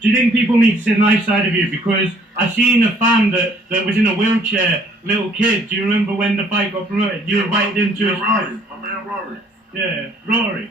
Do you think people need to see the nice side of you? Because I seen a fan that was in a wheelchair, little kid. Do you remember when the fight got promoted? You invited him to his Rory, my man Rory. Yeah, Rory.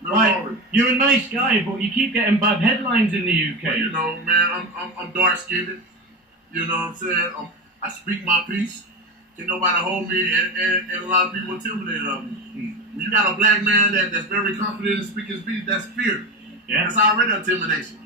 Right, you're a nice guy, but you keep getting bad headlines in the UK. Well, you know, man, I'm dark skinned. You know what I'm saying? I speak my piece. Can nobody hold me, and a lot of people intimidated of me. When you got a black man that's very confident in speaking his piece, that's fear. Yeah. That's already intimidation.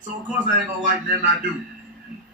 So of course I ain't gonna like nothing I do.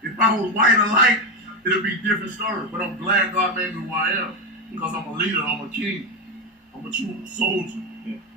If I was white or light, it'll be a different story. But I'm glad God made me who I am, because I'm a leader, I'm a king, I'm a true soldier.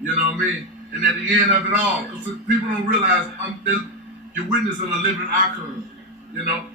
You know what I mean? And at the end of it all, because people don't realize you're witnessing a living icon, you know?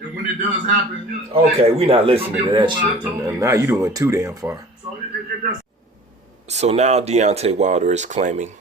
And when it does happen, you know, okay, we not listening to that shit. And now you doing too damn far. So now Deontay Wilder is claiming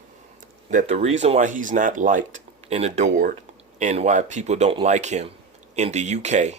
that the reason why he's not liked and adored and why people don't like him in the UK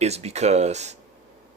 is because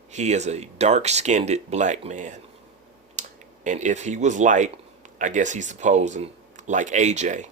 he is a dark-skinned black man. And if he was light, I guess he's supposing like AJ,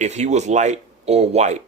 if he was light or white,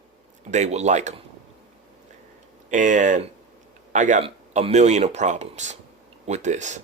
they would like him. And I got a million of problems with this.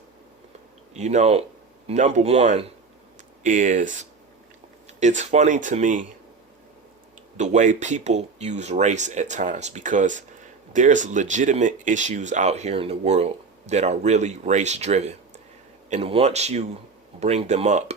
You know, number one is it's funny to me the way people use race at times, because there's legitimate issues out here in the world that are really race driven. And once you bring them up,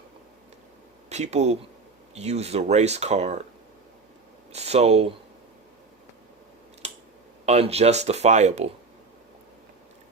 people use the race card so unjustifiable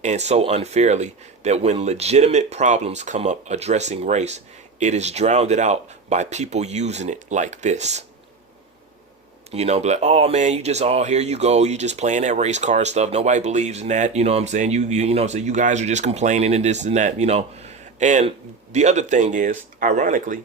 and so unfairly that when legitimate problems come up addressing race, it is drowned out by people using it like this. You know, like, oh man, you just, oh, here you go, you just playing that race card stuff, nobody believes in that, you know what I'm saying, you know what I'm saying, you guys are just complaining and this and that, you know. And the other thing is, ironically,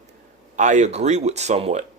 I agree with somewhat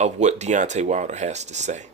of what Deontay Wilder has to say.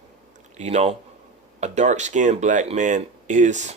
You know, a dark-skinned black man is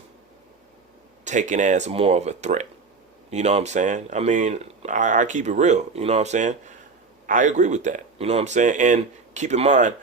taken as more of a threat. You know what I'm saying? I mean, I keep it real. You know what I'm saying? I agree with that. You know what I'm saying? And keep in mind,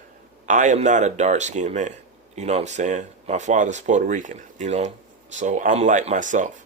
I am not a dark-skinned man. You know what I'm saying? My father's Puerto Rican, you know? So I'm like myself,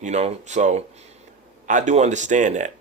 you know? So I do understand that.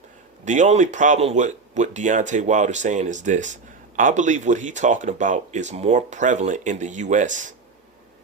The only problem with what Deontay Wilder saying is this. I believe what he's talking about is more prevalent in the U.S.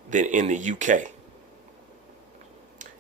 than in the UK.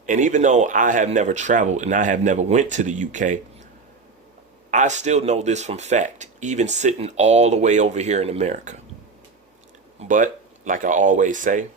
And even though I have never traveled and I have never went to the UK, I still know this from fact, even sitting all the way over here in America. But like I always say,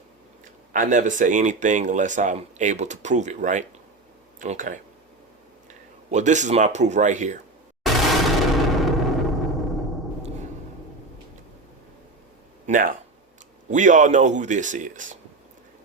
I never say anything unless I'm able to prove it, right? Okay. Well, this is my proof right here. Now, we all know who this is.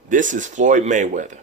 This is Floyd Mayweather.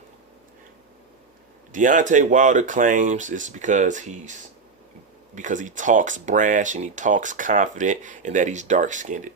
Deontay Wilder claims it's because he talks brash and he talks confident and that he's dark-skinned.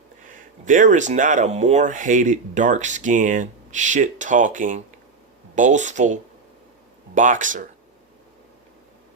There is not a more hated, dark-skinned, shit-talking, boastful boxer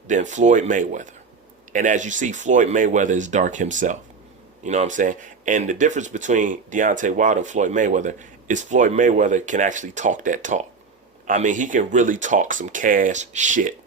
than Floyd Mayweather. And as you see, Floyd Mayweather is dark himself. You know what I'm saying? And the difference between Deontay Wilder and Floyd Mayweather is Floyd Mayweather can actually talk that talk. I mean, he can really talk some cash shit,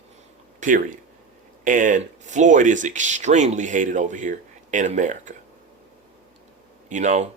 period. And Floyd is extremely hated over here in America. You know,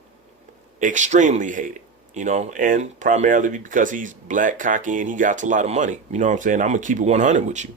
extremely hated, you know, and primarily because he's black, cocky, and he got a lot of money. You know what I'm saying? I'm going to keep it 100 with you.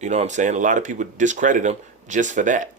You know what I'm saying? A lot of people discredit him just for that,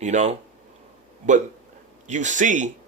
you know. But you see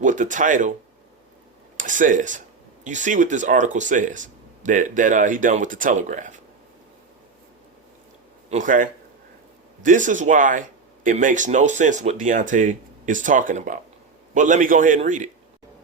what the title says. You see what this article says that he done with the Telegraph. Okay? This is why it makes no sense what Deontay is talking about. But let me go ahead and read it.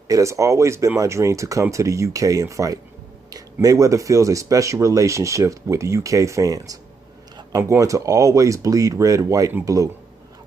It has always been my dream to come to the UK and fight. Mayweather feels a special relationship with UK fans. I'm going to always bleed red, white, and blue.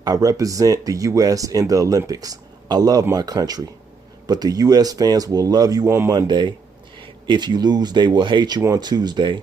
I represent the US in the Olympics. I love my country. But the US fans will love you on Monday. If you lose, they will hate you on Tuesday.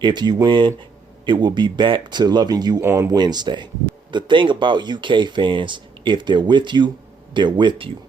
If you win, it will be back to loving you on Wednesday. The thing about UK fans If they're with you, they're with you.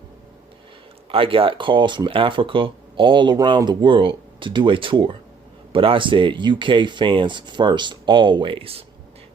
I got calls from Africa, all around the world, to do a tour. But I said UK fans first, always.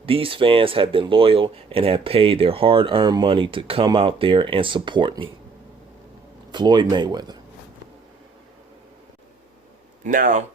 These fans have been loyal and have paid their hard-earned money to come out there and support me. Floyd Mayweather. Now,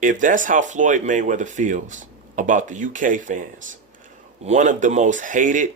if that's how Floyd Mayweather feels about the UK fans, one of the most hated,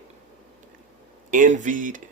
envied,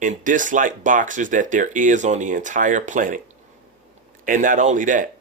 and disliked boxers that there is on the entire planet. And not only that,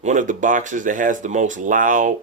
one of the boxers that has the most loud,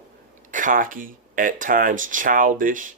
cocky, at times childish,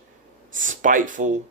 spiteful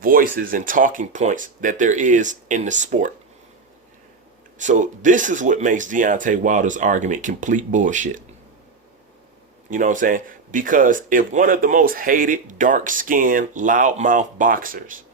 voices and talking points that there is in the sport. So this is what makes Deontay Wilder's argument complete bullshit. You know what I'm saying? Because if one of the most hated, dark-skinned, loudmouth boxers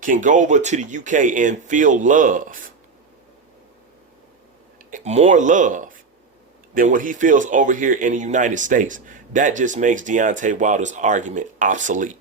can go over to the UK and feel love, more love than what he feels over here in the United States, that just makes Deontay Wilder's argument obsolete.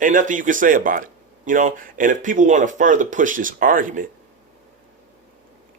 Ain't nothing you can say about it, you know? And if people want to further push this argument,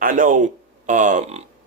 I know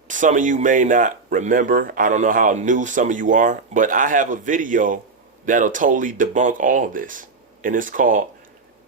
some of you may not remember. I don't know how new some of you are, but I have a video that'll totally debunk all of this. And it's called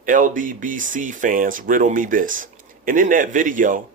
LDBC Fans Riddle Me This. And in that video,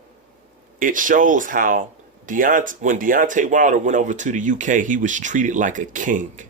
it shows how when Deontay Wilder went over to the UK, he was treated like a king.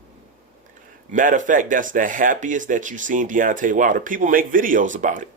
Matter of fact, that's the happiest that you've seen Deontay Wilder. People make videos about it.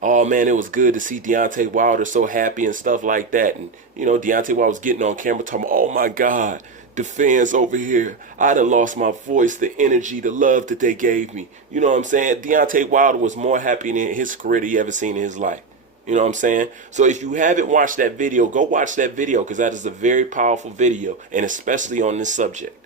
Oh, man, it was good to see Deontay Wilder so happy and stuff like that. And, you know, Deontay Wilder was getting on camera talking, oh, my God, the fans over here, I done lost my voice, the energy, the love that they gave me. You know what I'm saying? Deontay Wilder was more happy in his career than he ever seen in his life. You know what I'm saying? So if you haven't watched that video, go watch that video, because that is a very powerful video, and especially on this subject.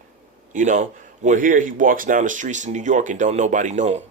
You know, well, here he walks down the streets in New York and don't nobody know him.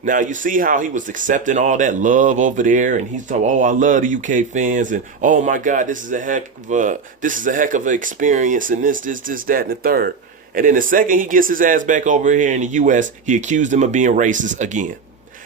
Now, you see how he was accepting all that love over there, and he's talking, oh, I love the UK fans, and oh my God, this is a heck of an experience, and this, that, and the third. And then the second he gets his ass back over here in the US, he accused him of being racist again.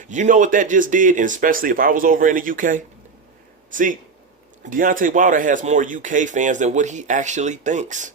You know what that just did, and especially if I was over in the UK? See, Deontay Wilder has more UK fans than what he actually thinks.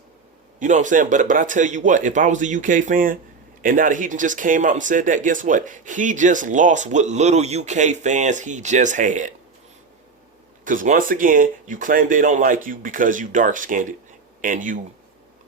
You know what I'm saying? But I tell you what, if I was a UK fan, and now that he just came out and said that, guess what? He just lost what little UK fans he just had. Because once again, you claim they don't like you because you dark-skinned and you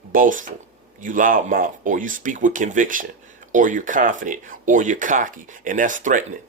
boastful, you loudmouth, or you speak with conviction, or you're confident, or you're cocky, and that's threatening.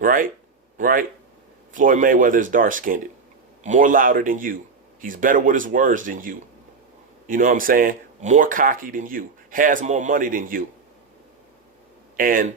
Right? Right? Floyd Mayweather is dark-skinned, more louder than you. He's better with his words than you. You know what I'm saying? More cocky than you. Has more money than you. And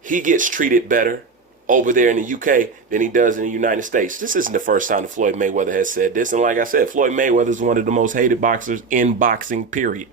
he gets treated better over there in the UK than he does in the United States. This isn't the first time that Floyd Mayweather has said this. And like I said, Floyd Mayweather is one of the most hated boxers in boxing, period.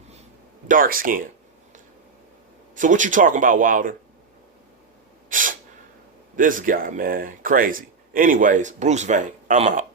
Dark skin. So what you talking about, Wilder? This guy, man, crazy. Anyways, Bruce Vane, I'm out.